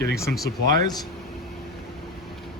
getting some supplies.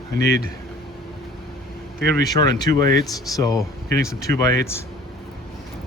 I think I'm gonna be short on 2x8s, so getting some 2x8s,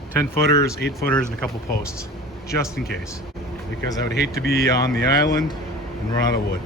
10 footers, 8 footers, and a couple posts, just in case. Because I would hate to be on the island and run out of wood.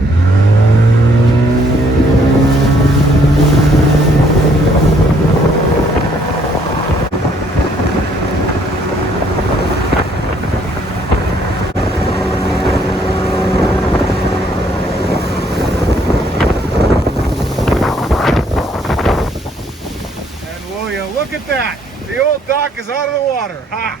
Look at that! The old dock is out of the water. Ha!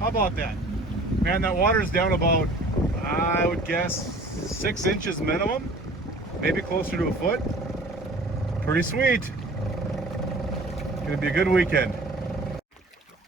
How about that? Man, that water is down about, I would guess, 6 inches minimum. Maybe closer to a foot. Pretty sweet. Gonna be a good weekend.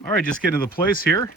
Alright, just getting to the place here.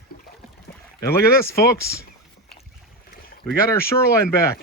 And look at this, folks. We got our shoreline back.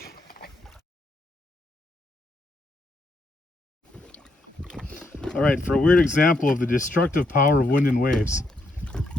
All right, for a weird example of the destructive power of wind and waves,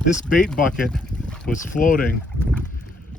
this bait bucket was floating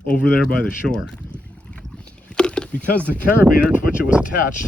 over there by the shore. Because the carabiner to which it was attached,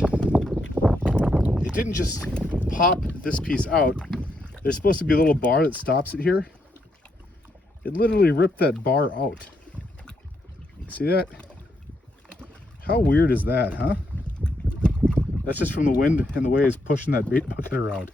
it didn't just pop this piece out. There's supposed to be a little bar that stops it here. It literally ripped that bar out. See that? How weird is that, huh? That's just from the wind and the waves pushing that bait bucket around.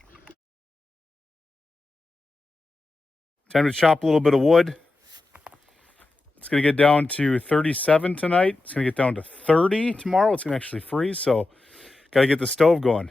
Time to chop a little bit of wood. It's gonna get down to 37 tonight. It's gonna get down to 30 tomorrow. It's gonna actually freeze, so gotta get the stove going.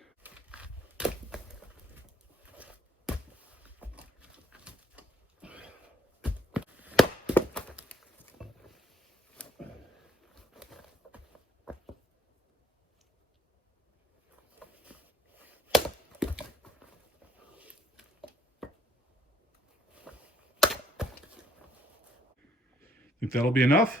Think that'll be enough?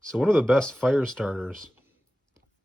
So one of the best fire starters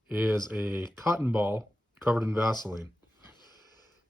is a cotton ball covered in Vaseline.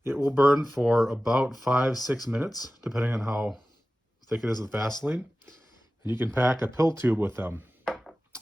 It will burn for about 5-6 minutes, depending on how thick it is with Vaseline. And you can pack a pill tube with them.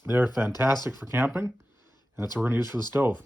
They're fantastic for camping, and that's what we're gonna use for the stove.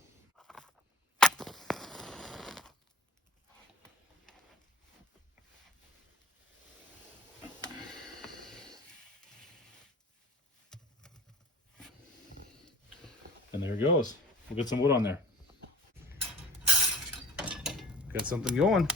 And there it goes. We'll get some wood on there. Got something going.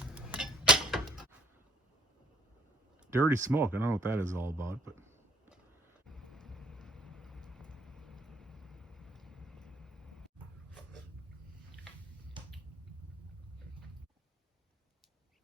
Dirty smoke. I don't know what that is all about, but.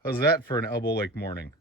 How's that for an elbow lake morning?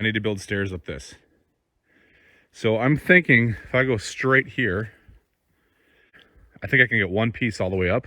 I need to build stairs up this. So I'm thinking if I go straight here, I think I can get one piece all the way up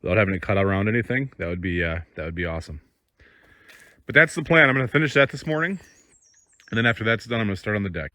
without having to cut around anything. That would be awesome. But that's the plan. I'm going to finish that this morning, and then after that's done, I'm going to start on the deck.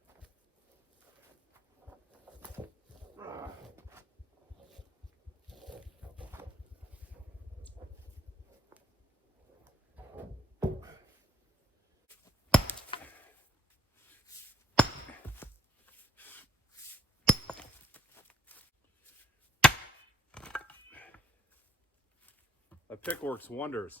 A pick works wonders.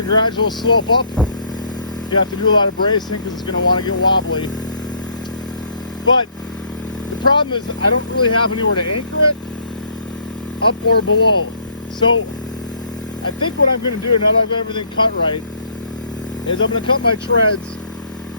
very gradual slope up. You have to do a lot of bracing because it's going to want to get wobbly. But the problem is I don't really have anywhere to anchor it, up or below. So I think what I'm going to do, now that I've got everything cut right, is I'm going to cut my treads,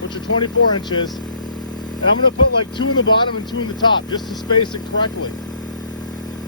which are 24 inches, and I'm going to put like 2 in the bottom and 2 in the top, just to space it correctly.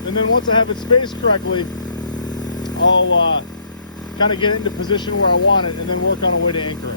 And then once I have it spaced correctly, I'll kind of get it into position where I want it and then work on a way to anchor it.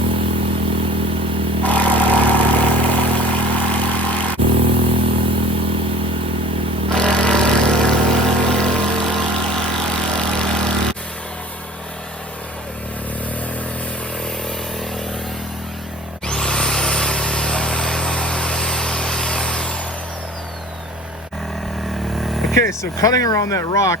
Okay, so cutting around that rock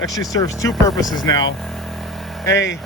actually serves 2 purposes now. A,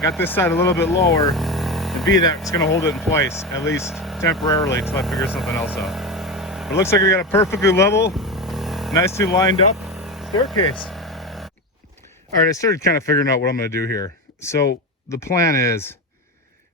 got this side a little bit lower, and B, that's going to hold it in place, at least temporarily, until I figure something else out. But it looks like we got a perfectly level, nicely lined up staircase. All right, I started kind of figuring out what I'm going to do here. So the plan is,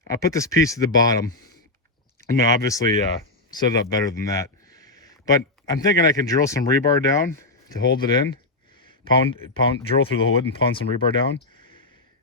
I'll put this piece at the bottom. I'm going to obviously set it up better than that. But I'm thinking I can drill some rebar down to hold it in. Drill through the wood and pound some rebar down.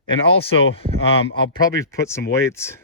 And also, I'll probably put some weights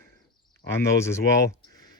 on those as well.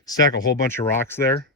Stack a whole bunch of rocks there,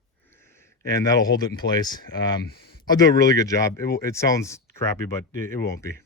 and that'll hold it in place. I'll do a really good job. It sounds crappy, but it won't be.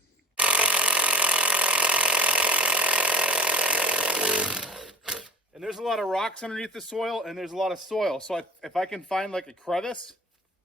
And there's a lot of rocks underneath the soil, and there's a lot of soil. So if I can find like a crevice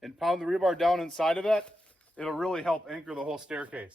and pound the rebar down inside of that, it'll really help anchor the whole staircase.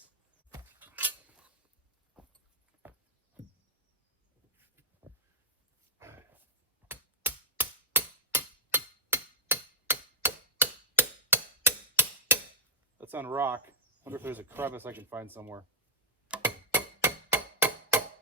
That's on rock. I wonder if there's a crevice I can find somewhere.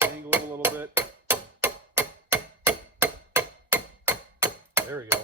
Angle it a little bit. There we go.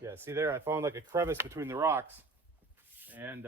Yeah, see there, I found like a crevice between the rocks. And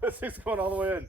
this thing's going all the way in.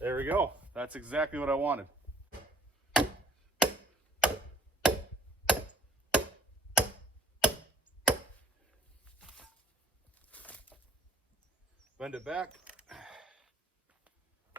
There we go. That's exactly what I wanted. Bend it back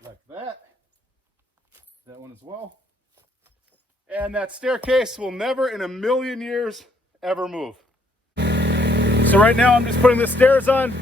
like that. That one as well. And that staircase will never in a million years ever move. So right now I'm just putting the stairs on.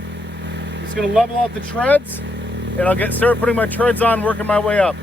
Just gonna level out the treads, and I'll start putting my treads on, working my way up.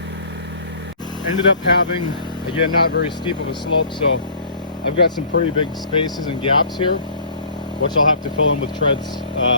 Ended up having, again, not very steep of a slope, so I've got some pretty big spaces and gaps here, which I'll have to fill in with treads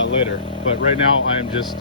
later. But right now I'm just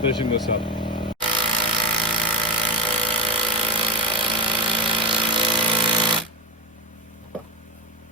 finishing this up.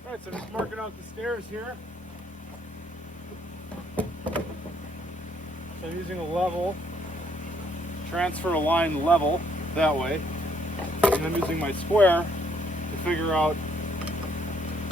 Alright, so I'm just marking out the stairs here. So I'm using a level, transfer a line level that way. And I'm using my square to figure out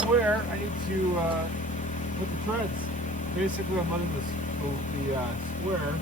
where I need to put the treads. Basically, I'm letting the square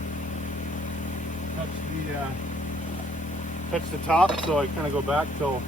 touch the top, so I kind of go back till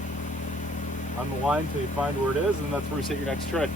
on the line till you find where it is, and that's where you set your next tread.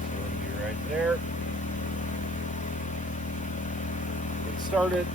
So it'll be right there. Get started.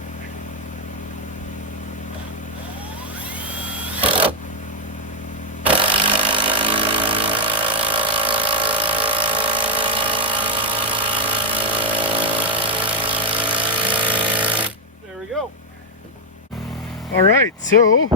All right, so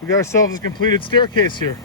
we got ourselves a completed staircase here.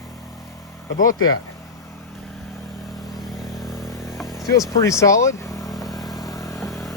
How about that? Feels pretty solid.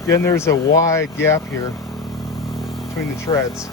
Again, there's a wide gap here between the treads.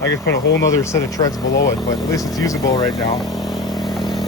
I could put a whole nother set of treads below it, but at least it's usable right now.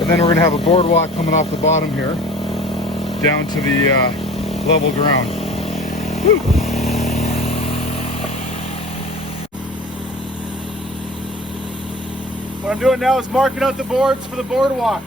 And then we're gonna have a boardwalk coming off the bottom here down to the level ground. Woo! What I'm doing now is marking out the boards for the boardwalk.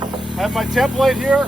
I have my template here.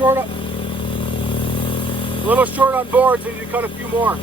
A little short on boards, so you need to cut a few more.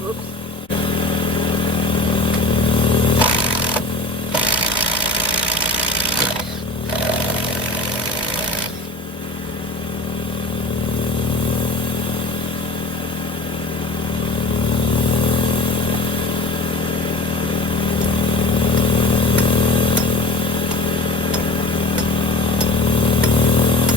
Oops.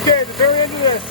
Okay, at the very end of this,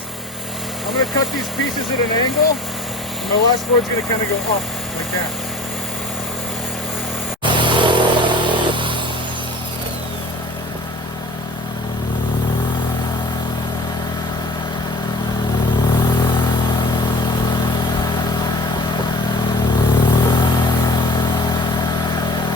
I'm going to cut these pieces at an angle, and my last board's going to kind of go up like that.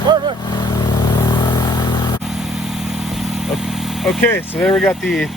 Perfect. Okay, so there we got the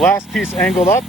last piece angled up,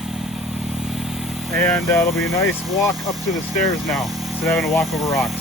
and it'll be a nice walk up to the stairs now instead of having to walk over rocks.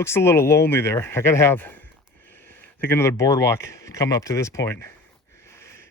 Looks a little lonely there. I gotta have, I think, another boardwalk coming up to this point.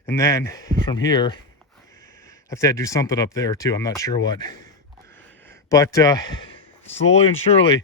And then from here, I have to do something up there too. I'm not sure what. But slowly and surely,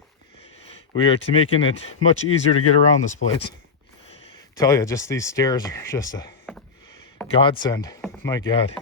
we are making it much easier to get around this place. Tell you, just these stairs are just a godsend. My God,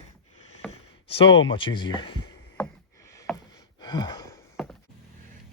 so much easier.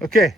Okay,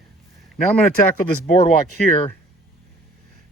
now I'm going to tackle this boardwalk here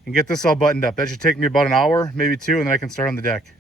and get this all buttoned up. That should take me about an hour, maybe 2, and then I can start on the deck.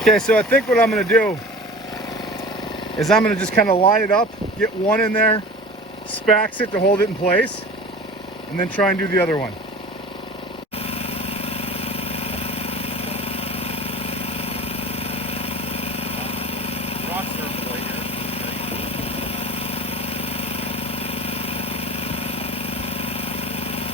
Okay, so I think what I'm going to do is I'm going to just kind of line it up, get one in there, spax it to hold it in place, and then try and do the other one.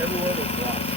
Everywhere there's rocks.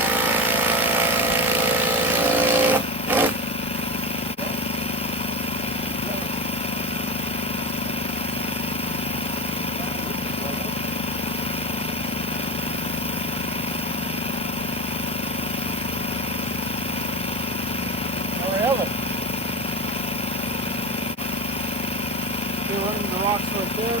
Running the rocks right there.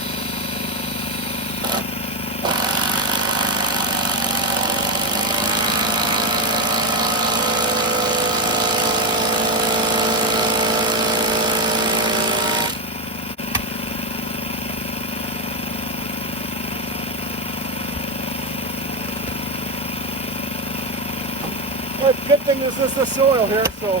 But good thing is this is soil here, so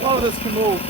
a lot of this can move.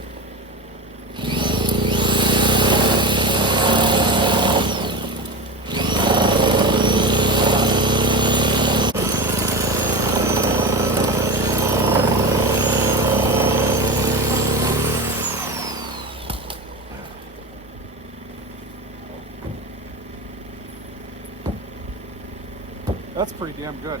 That's pretty damn good.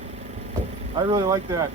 I really like that.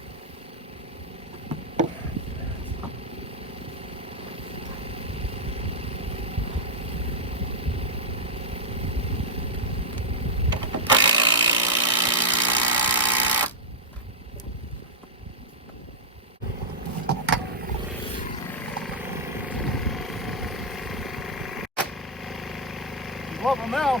problem now.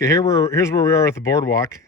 Okay, here's where we are at the boardwalk.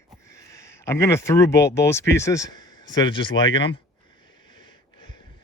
I'm gonna through bolt those pieces instead of just legging them,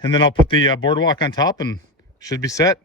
and then I'll put the boardwalk on top and should be set.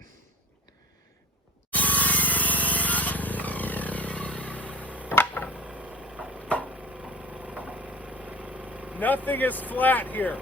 Nothing is flat here.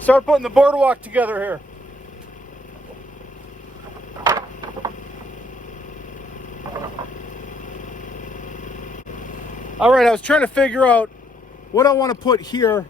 Start putting the boardwalk together here. All right, I was trying to figure out what I want to put here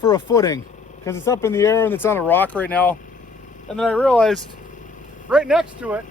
for a footing because it's up in the air and it's on a rock right now. And then I realized right next to it,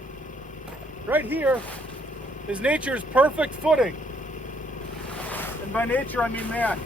right here, is nature's perfect footing. And by nature, I mean man.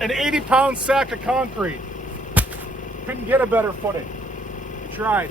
An 80-pound sack of concrete. Couldn't get a better footing. I tried.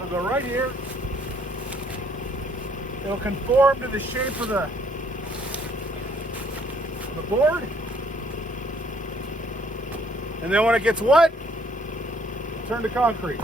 I'll go right here. It'll conform to the shape of the board. And then when it gets wet, turn to concrete.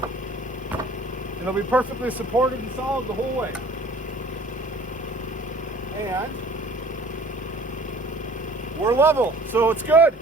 And it'll be perfectly supported and solid the whole way. And we're level, so it's good.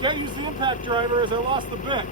Can't use the impact driver as I lost the bit.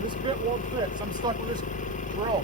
This bit won't fit, so I'm stuck with this drill.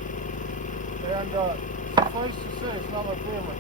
And suffice to say, it's not my favorite.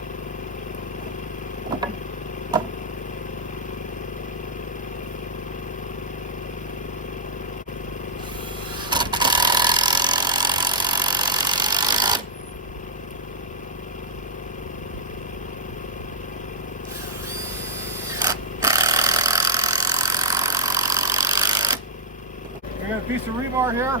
I got a piece of rebar here,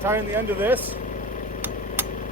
tying the end of this.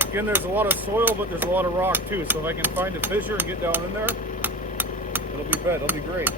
Again, there's a lot of soil, but there's a lot of rock too, so if I can find a fissure and get down in there, it'll be bad, it'll be great.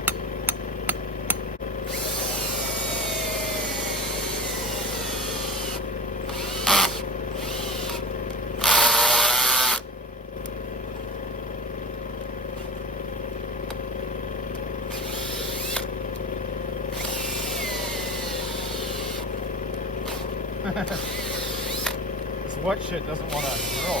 This wet shit doesn't want to drill.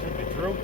Should be through.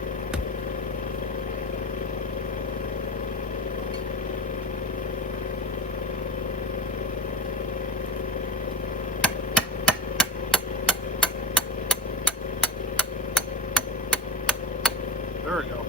There we go.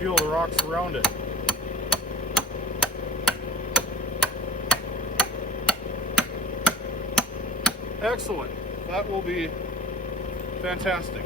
Feel the rocks around it. Excellent. That will be fantastic.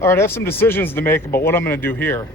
All right, I have some decisions to make about what I'm going to do here.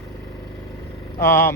I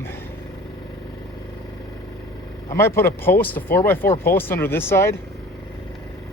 might put a post, a 4x4 post under this side,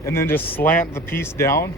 and then just slant the piece down,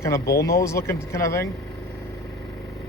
kind of bullnose looking kind of thing.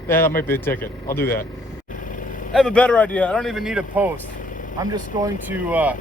Yeah, that might be a ticket. I'll do that. I have a better idea. I don't even need a post. I'm just going to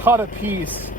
cut a piece.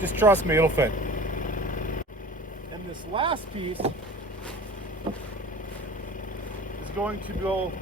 Just trust me, it'll fit. And this last piece is going to go,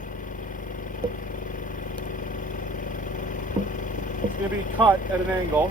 it's going to be cut at an angle.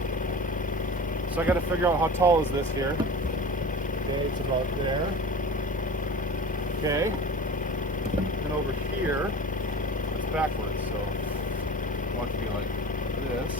So I got to figure out how tall is this here. Okay, it's about there. Okay. And over here, it's backwards, so I want it to be like this.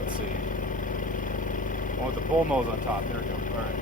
Let's see. I want the bull nose on top. There we go. All right.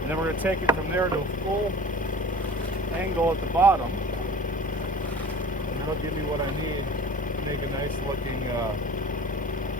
And then we're going to take it from there to a full angle at the bottom. And that'll give me what I need to make a nice looking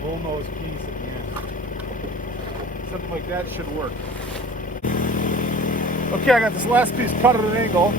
bull nose piece at the end. Something like that should work. Okay, I got this last piece cut at an angle.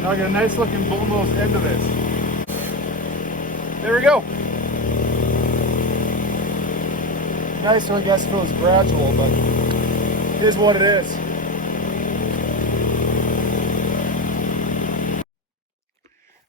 Now I got a nice looking bullnose end of this. There we go. Nicer, I guess, if it was gradual, but it is what it is.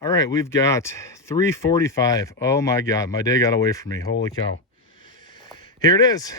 All right, we've got 3:45. Oh my God, my day got away from me. Holy cow. Here it is.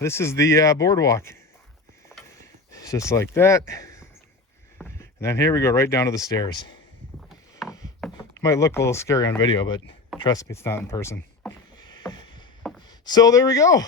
This is the boardwalk. Just like that. And then here we go right down to the stairs. Might look a little scary on video, but trust me, it's not in person. So there we go.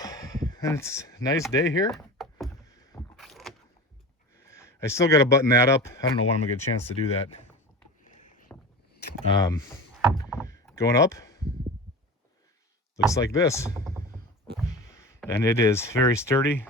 And it's a nice day here. I still got to button that up. I don't know when I'm gonna get a chance to do that. Going up, looks like this. And it is very sturdy.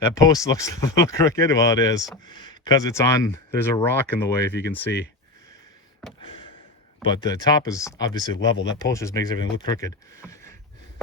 That post looks a little crooked. Well, it is, because it's on, there's a rock in the way, if you can see. But the top is obviously level. That post just makes everything look crooked.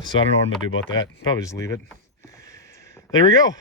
So I don't know what I'm gonna do about that. Probably just leave it. There we go.